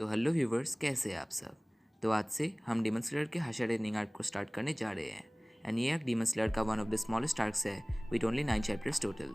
Hello viewers, कैसे हैं आप सब। तो आज से हम डीमन स्लेयर के हाशर एंडिंग आर्क को स्टार्ट करने जा रहे हैं। एंड ये आर्क डीमन स्लेयर का one of the smallest arcs है with only 9 chapters total.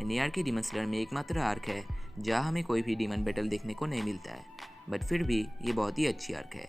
And ये आर्क की डीमन स्लेयर में एकमात्र आर्क है जहाँ हमें कोई भी डीमन बैटल देखने को नहीं मिलता है, बट फिर भी ये बहुत ही अच्छी आर्क है।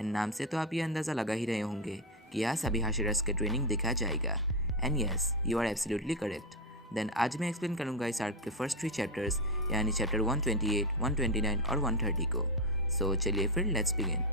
एंड नाम से तो आप ये अंदाज़ा लगा ही रहे होंगे कि यहाँ सभी हाशरर्स के ट्रेनिंग दिखाया जाएगा। And yes, you are absolutely correct. Then आज मैं एक्सप्लेन करूँगा इस आर्क के फर्स्ट 3 चैप्टर्स, यानी चैप्टर 128, 129 और 130 को। सो चलिए फिर let's begin.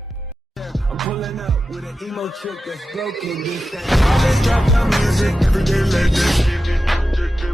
I'm pulling up with an emo chick that's broken. This that always drop the music every day like this.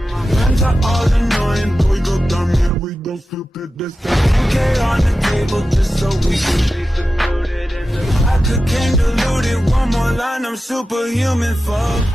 My friends are all annoying, but we go dumb, yeah, we don't stupid. This that UK on the table just so we can be secluded in the I could came diluted. One more line, I'm superhuman, fuck.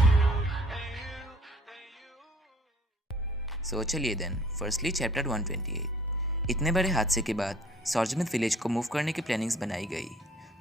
सो चलिए then, firstly chapter 128। इतने बड़े हादसे के बाद सॉर्जमिथ village को move करने की plannings बनाई गई,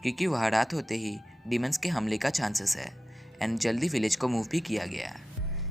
क्योंकि वहाँ रात होते ही डीमंस के हमले का चांसेस है। एंड जल्दी विलेज को मूव भी किया गया।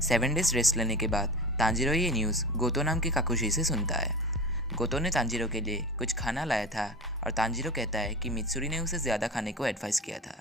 7 डेज रेस्ट लेने के बाद तांजिरो ये न्यूज़ गोतो नाम के काकुशी से सुनता है। गोतो ने तांजिरो के लिए कुछ खाना लाया था और तांजिरो कहता है कि मित्सुरी ने उसे ज़्यादा खाने को एडवाइस किया था।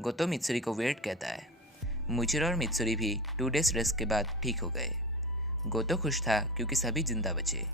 गोतो मित्सुरी को वेट कहता है। मुचिरो और मित्सुरी भी 2 डेज रेस्ट के बाद ठीक हो गए। गोतो खुश था क्योंकि सभी जिंदा बचे।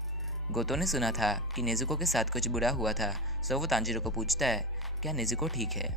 गोतो ने सुना था कि नेजुको के साथ कुछ बुरा हुआ था, सो वो तांजिरो को पूछता है क्या नेजुको ठीक है।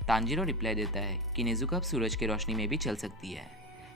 तांजिरो रिप्लाई देता है कि नेजुको अब सूरज की रोशनी में भी चल सकती है,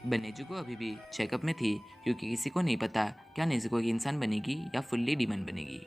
बट नेजुको अभी भी चेकअप में थी क्योंकि किसी को नहीं पता क्या नेजुको की इंसान बनेगी या फुल्ली डीमन बनेगी,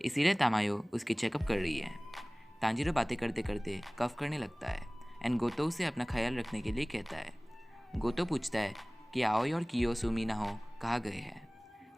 इसीलिए तामायो उसकी चेकअप कर रही है। तांजिरो बातें करते करते कफ करने लगता है एंड गोतो उसे अपना ख्याल रखने के लिए कहता है। गोतो पूछता है कि आओई और कियोसुमी नाहो कहाँ गए हैं।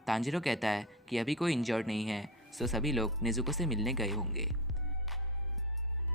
तांजिरो कहता है कि अभी कोई इंजर्ड नहीं है, सो सभी लोग नेजुको से मिलने गए होंगे।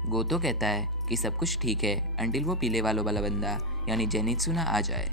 गोतो कहता है कि सब कुछ ठीक है अंटिल वो पीले वालों वाला बंदा यानी जेनित्सु ना आ जाए,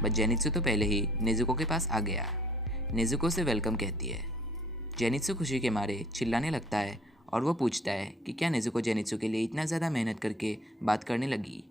बट जेनित्सु तो पहले ही नेजुको के पास आ गया। नेजुको से वेलकम कहती है। जेनित्सु खुशी के मारे चिल्लाने लगता है और वो पूछता है कि क्या नेजुको जेनित्सु के लिए इतना ज़्यादा मेहनत करके बात करने लगी।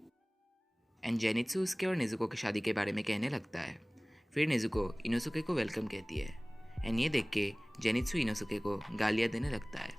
एंड जेनित्सु उसके और नेजुको की शादी के बारे में कहने लगता है। फिर नेजुको इनोसुके को वेलकम कहती है एंड ये देख के जेनित्सु इनोसुके को गालियाँ देने लगता है।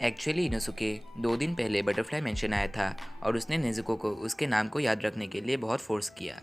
एक्चुअली इनोसुके 2 दिन पहले बटरफ्लाई मेंशन आया था और उसने नेजुको को उसके नाम को याद रखने के लिए बहुत फोर्स किया।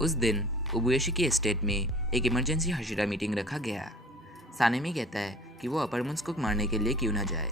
उस दिन उबुएशी की एस्टेट में एक इमरजेंसी हाशिरा मीटिंग रखा गया। सानेमी कहता है कि वो अपर मुंस को मारने के लिए क्यों ना जाए।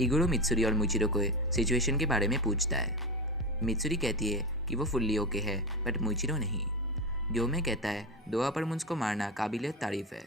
इगुरो मित्सुरी और मुचिरो को सिचुएशन के बारे में पूछता है। मित्सुरी कहती है कि वो फुल्ली ओके है, बट मुचिरो नहीं। ग्योमे कहता है 2 अपर मुंस को मारना काबिल तारीफ है।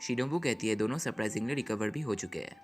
शिनोबू कहती है दोनों सरप्राइजिंगली रिकवर भी हो चुके हैं।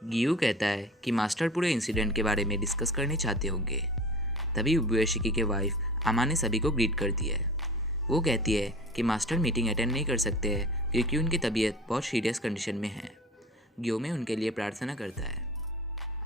गियू कहता है कि मास्टर पूरे इंसिडेंट के बारे में डिस्कस करने चाहते होंगे। तभी उबुएशिकी के वाइफ आमा ने सभी को ग्रीट करती है। वो कहती है कि मास्टर मीटिंग अटेंड नहीं कर सकते हैं क्योंकि उनकी तबीयत बहुत सीरियस कंडीशन में है। ग्योमे उनके लिए प्रार्थना करता है।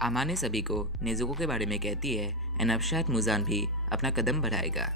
आमा ने सभी को नेजुको के बारे में कहती है एंड अब शायद मुजान भी अपना कदम बढ़ाएगा,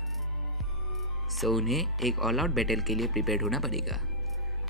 सो उन्हें एक ऑल आउट बैटल के लिए प्रिपेयर होना पड़ेगा।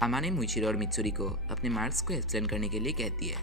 आमा ने मुचिरो और मित्सुरी को अपने मार्क्स को एक्सप्लेन करने के लिए कहती है।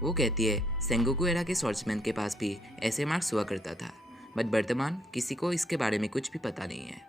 वो कहती है सेंगोकू एरा के स्वॉर्ड्समैन के पास भी ऐसे मार्क्स हुआ करता था, बट वर्तमान किसी को इसके बारे में कुछ भी पता नहीं है।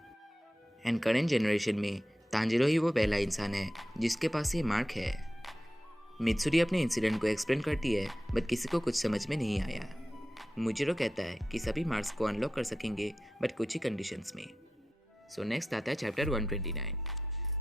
एंड करेंट जनरेशन में तांजिरो ही वो पहला इंसान है जिसके पास ये मार्क है। मित्सुरी अपने इंसिडेंट को एक्सप्लेन करती है, बट किसी को कुछ समझ में नहीं आया। मुचिरो कहता है कि सभी मार्क्स को अनलॉक कर सकेंगे, बट कुछ ही कंडीशंस में। सो नेक्स्ट आता है चैप्टर 129।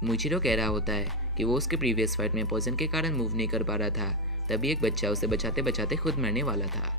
मुचिरो कह रहा होता है कि वो उसके प्रीवियस फाइट में पॉइजन के कारण मूव नहीं कर पा रहा था, तभी एक बच्चा उसे बचाते बचाते खुद मरने वाला था।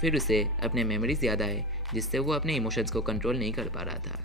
फिर उसे अपने मेमोरीज याद आए जिससे वो अपने इमोशंस को कंट्रोल नहीं कर पा रहा था।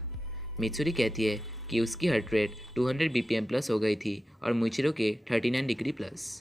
मित्सुरी कहती है कि उसकी हार्ट रेट 200 BPM प्लस हो गई थी और मुचिरो के 39 डिग्री प्लस।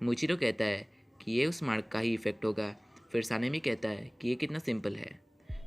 मुचिरो कहता है कि ये उस मार्क का ही इफेक्ट होगा। फिर सानेमी कहता है कि ये कितना सिंपल है।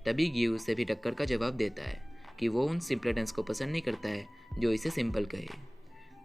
तभी गियू उसे भी टक्कर का जवाब देता है कि वो उन सिंपलेटन्स को पसंद नहीं करता है जो इसे सिंपल कहे।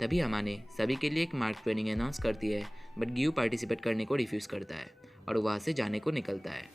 तभी अमा ने सभी के लिए एक मार्क ट्रेनिंग अनाउंस करती है, बट गियू पार्टिसिपेट करने को रिफ्यूज़ करता है और वहाँ से जाने को निकलता है।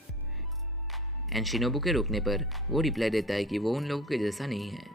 एंड शिनोबू के रोकने पर वो रिप्लाई देता है कि वो उन लोगों के जैसा नहीं है।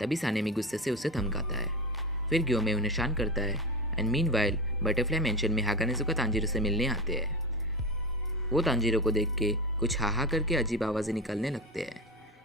तभी सानेमी गुस्से से उसे धमकाता है। फिर ग्योमे उन्हें शांत करता है एंड मीनवाइल बटरफ्लाई मेंशन में हागानेजुका तांजिरो से मिलने आते हैं। वो तांजिरो को देख के कुछ हाहा करके अजीब आवाज़ें निकालने लगते हैं।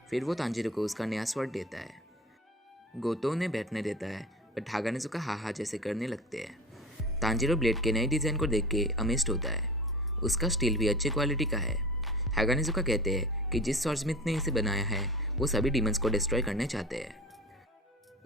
फिर वो तांजिरो को उसका नया स्वॉर्ड देता है। गोतो उन्हें बैठने देता है, बट हागानेजुका हाहा जैसे करने लगते हैं। तांजिरो ब्लेड के नए डिज़ाइन को देख के अमेज्ड होता है। उसका स्टील भी अच्छे क्वालिटी का है। हागानेजुका कहते हैं कि जिस स्वॉर्डस्मिथ ने इसे बनाया है वो सभी डीमंस को डिस्ट्रॉय करना चाहते हैं।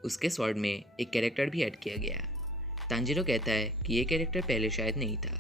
उसके स्वॉर्ड में एक कैरेक्टर भी ऐड किया गया। तांजिरो कहता है कि ये कैरेक्टर पहले शायद नहीं था।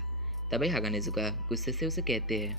तभी हागानेजुका गुस्से से उसे कहते हैं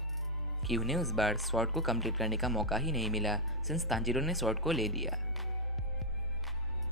कि उन्हें उस बार स्वॉर्ड को कंप्लीट करने का मौका ही नहीं मिला सिंस तांजिरो ने स्वॉर्ड को ले लिया।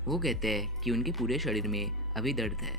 वो कहते हैं कि उनके पूरे शरीर में अभी दर्द है।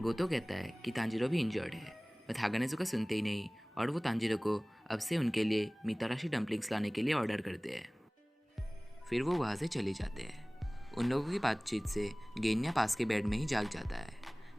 गोतो कहता है कि तांजिरो भी इंजर्ड है, बट हागानेजुका सुनते ही नहीं और वो तांजिरो को अब से उनके लिए मिताराशी डम्पलिंग्स लाने के लिए ऑर्डर करते हैं। फिर वो वहाँ से चले जाते हैं। उन लोगों की बातचीत से गेन्या पास के बेड में ही जाग जाता है।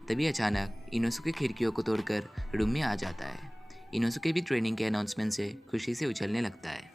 तभी अचानक इनोसुके खिड़कियों को तोड़कर रूम में आ जाता है। इनोसुके भी ट्रेनिंग के अनाउंसमेंट से खुशी से उछलने लगता है।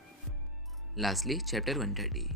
Lastly chapter 130।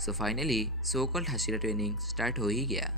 So finally so called Hashira training start हो ही गया।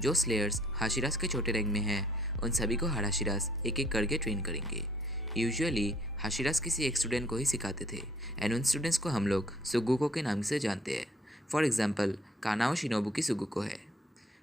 जो स्लेयर्स हाशिरास के छोटे रैंक में हैं उन सभी को हाशिरास एक एक करके ट्रेन करेंगे। यूजुअली हाशिरास किसी एक स्टूडेंट को ही सिखाते थे एंड उन स्टूडेंट्स को हम लोग सुगुको के नाम से जानते हैं। फॉर एग्जाम्पल कानाओ शिनोबुकी सुगुको है।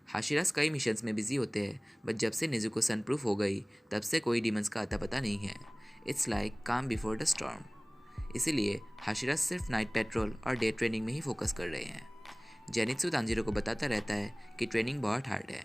हाशिरास कई मिशंस में बिजी होते हैं, बट जब से नेजुको सनप्रूफ हो गई तब से कोई डीमंस का अता पता नहीं है। इट्स लाइक काम बिफोर द स्टॉर्म। इसीलिए हाशिरास सिर्फ नाइट पेट्रोल और डे ट्रेनिंग में ही फोकस कर रहे हैं। जेनित्सु तांजिरो को बताता रहता है कि ट्रेनिंग बहुत हार्ड है।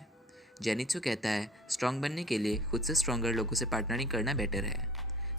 जेनित्सु कहता है स्ट्रांग बनने के लिए खुद से स्ट्रॉन्गर लोगों से पार्टनरिंग करना बेटर है।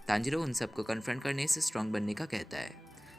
तांजिरो उन सबको कन्फ्रंट करने से स्ट्रांग बनने का कहता है।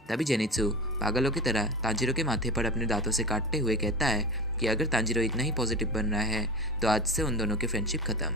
तभी जेनित्सु पागलों की तरह तांजिरो के माथे पर अपने दांतों से काटते हुए कहता है कि अगर तांजिरो इतना ही पॉजिटिव बन रहा है तो आज से उन दोनों की फ्रेंडशिप ख़त्म।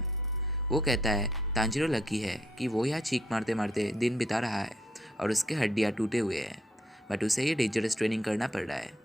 वो कहता है तांजिरो लकी है कि वो यहाँ चीख मारते मारते दिन बिता रहा है और उसके हड्डियाँ टूटे हुए हैं, बट उसे ये डेंजरस ट्रेनिंग करना पड़ रहा है।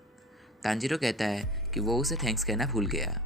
तांजिरो कहता है कि वो उसे थैंक्स कहना भूल गया।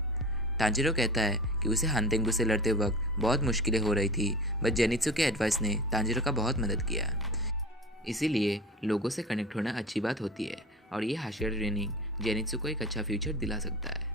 तांजिरो कहता है कि उसे हानतेंगु से लड़ते वक्त बहुत मुश्किलें हो रही थी, बट जेनित्सु के एडवाइस ने तांजिरो का बहुत मदद किया। इसीलिए लोगों से कनेक्ट होना अच्छी बात होती है और ये हाशिरा ट्रेनिंग जेनित्सु को एक अच्छा फ्यूचर दिला सकता है।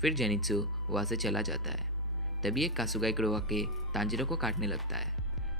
फिर जेनित्सु वहाँ से चला जाता है। तभी एक कासुगाई क्रो आके तांजिरो को काटने लगता है।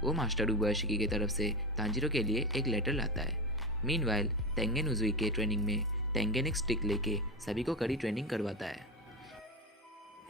वो मास्टर उबायाशिकी की तरफ से तांजिरो के लिए एक लेटर लाता है। मीनवाइल तेंगेन उजुई के ट्रेनिंग में तेंगेन एक स्टिक लेके सभी को कड़ी ट्रेनिंग करवाता है।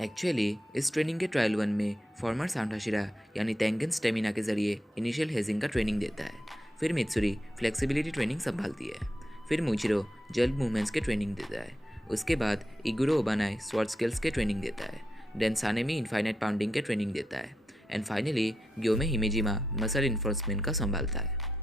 एक्चुअली इस ट्रेनिंग के ट्रायल 1 में फॉर्मर साउंड हाशिरा यानी तेंगेन स्टेमिना के जरिए इनिशियल हेजिंग का ट्रेनिंग देता है। फिर मित्सुरी फ्लेक्सिबिलिटी ट्रेनिंग संभालती है। फिर मुचिरो जल्द मूवमेंट्स के ट्रेनिंग देता है। उसके बाद इगुरो ओबानाई स्वॉर्ड स्किल्स के ट्रेनिंग देता है। देन सानेमी इनफाइनाइट पाउंडिंग के ट्रेनिंग देता है। एंड फाइनली ग्योमे हिमेजिमा मसल इन्फोर्समेंट का संभालता है।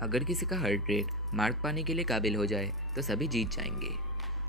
अगर किसी का हार्ट रेट मार्क पाने के लिए काबिल हो जाए तो सभी जीत जाएंगे।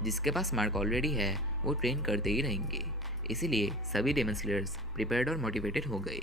जिसके पास मार्क ऑलरेडी है वो ट्रेन करते ही रहेंगे। इसीलिए सभी डेमन स्लेयर्स प्रिपेयर्ड और मोटिवेटेड हो गए,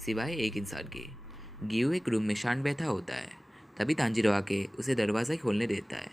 सिवाय एक इंसान के। गियू एक रूम में शांत बैठा होता है। तभी तांजिरो आके उसे दरवाज़ा खोलने देता है।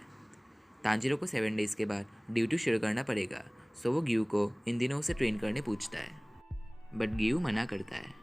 तांजिरो को 7 डेज़ के बाद ड्यूटी शुरू करना पड़ेगा, सो वो गियू को इन दिनों उसे ट्रेन करने पूछता है, बट गियू मना करता है।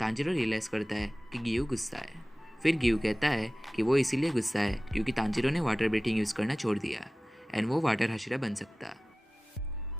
तांजिरो रियलाइज़ करता है कि गियू गुस्सा है। फिर गियू कहता है कि वो इसीलिए गुस्सा है क्योंकि तांजिरो ने वाटर ब्रीथिंग यूज़ करना छोड़ दिया एंड वो वाटर हाशिरा बन सकता।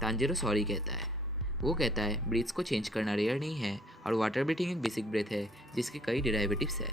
तांजिरो सॉरी कहता है। वो कहता है ब्रीथ्स को चेंज करना रेयर नहीं है और वाटर ब्रीथिंग एक बेसिक ब्रेथ है जिसके कई डेरिवेटिव्स है।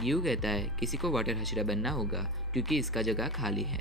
गियू कहता है किसी को वाटर हाशिरा बनना होगा क्योंकि इसका जगह खाली है।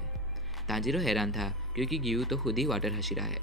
तांजिरो हैरान था क्योंकि गियू तो खुद ही वाटर हाशिरा है।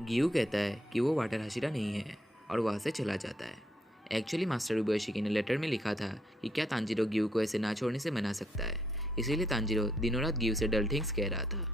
गियू कहता है कि वो वाटर हाशिरा नहीं है और वहाँ से चला जाता है। एक्चुअली मास्टर उबायाशिकी ने लेटर में लिखा था कि क्या तांजिरो गियू को ऐसे ना छोड़ने से मना सकता है, इसीलिए तांजिरो दिनों रात गियू से डल थिंग्स कह रहा था।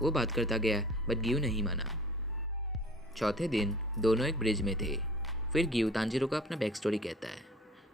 वो बात करता गया बट गियू नहीं माना। चौथे दिन दोनों एक ब्रिज में थे। फिर गियू तांजिरो को अपना बैक स्टोरी कहता है।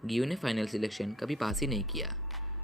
गियू ने फाइनल सिलेक्शन कभी पास ही नहीं किया।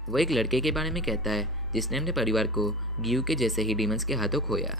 वो एक लड़के के बारे में कहता है जिसने अपने परिवार को गियू के जैसे ही डीमंस के हाथों खोया।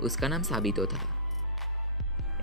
उसका नाम साबितो था।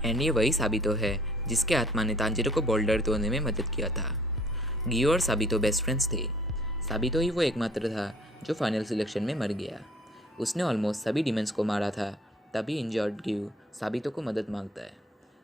एंड ये वही साबितो है जिसके आत्मा ने तांजिरो को बोल्डर तोड़ने में मदद किया था। गियू और साबितो बेस्ट फ्रेंड्स थे। साबितो ही वो एकमात्र था जो फाइनल सिलेक्शन में मर गया। उसने ऑलमोस्ट सभी डीमंस को मारा था। तभी इंजर्ड गियू साबितो को मदद मांगता है।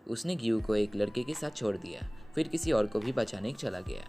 उसने गियू को एक लड़के के साथ छोड़ दिया, फिर किसी और को भी बचाने चला गया।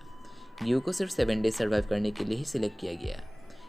गियू को सिर्फ 7 डेज सर्वाइव करने के लिए ही सिलेक्ट किया गया,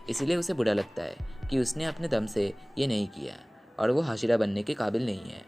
इसीलिए उसे बुरा लगता है कि उसने अपने दम से ये नहीं किया और वो हाशिरा बनने के काबिल नहीं है।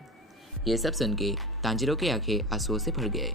ये सब सुन के तांजिरो की आंखें आंसुओं से भर गए।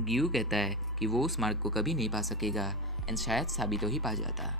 गियू कहता है कि वो उस मार्ग को कभी नहीं पा सकेगा एंड शायद साबितो ही पा जाता।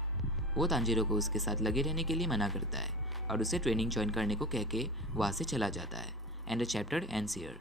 वो तांजिरो को उसके साथ लगे रहने के लिए मना करता है और उसे ट्रेनिंग ज्वाइन करने को कह के वहाँ से चला जाता है। And the chapter ends here.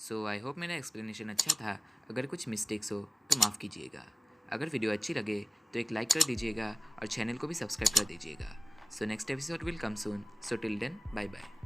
So I hope मेरा एक्सप्लेनेशन अच्छा था। अगर कुछ मिस्टेक्स हो तो माफ़ कीजिएगा। अगर वीडियो अच्छी लगे तो एक लाइक कर दीजिएगा और चैनल को भी सब्सक्राइब कर दीजिएगा। So next episode will come soon. So till then bye bye.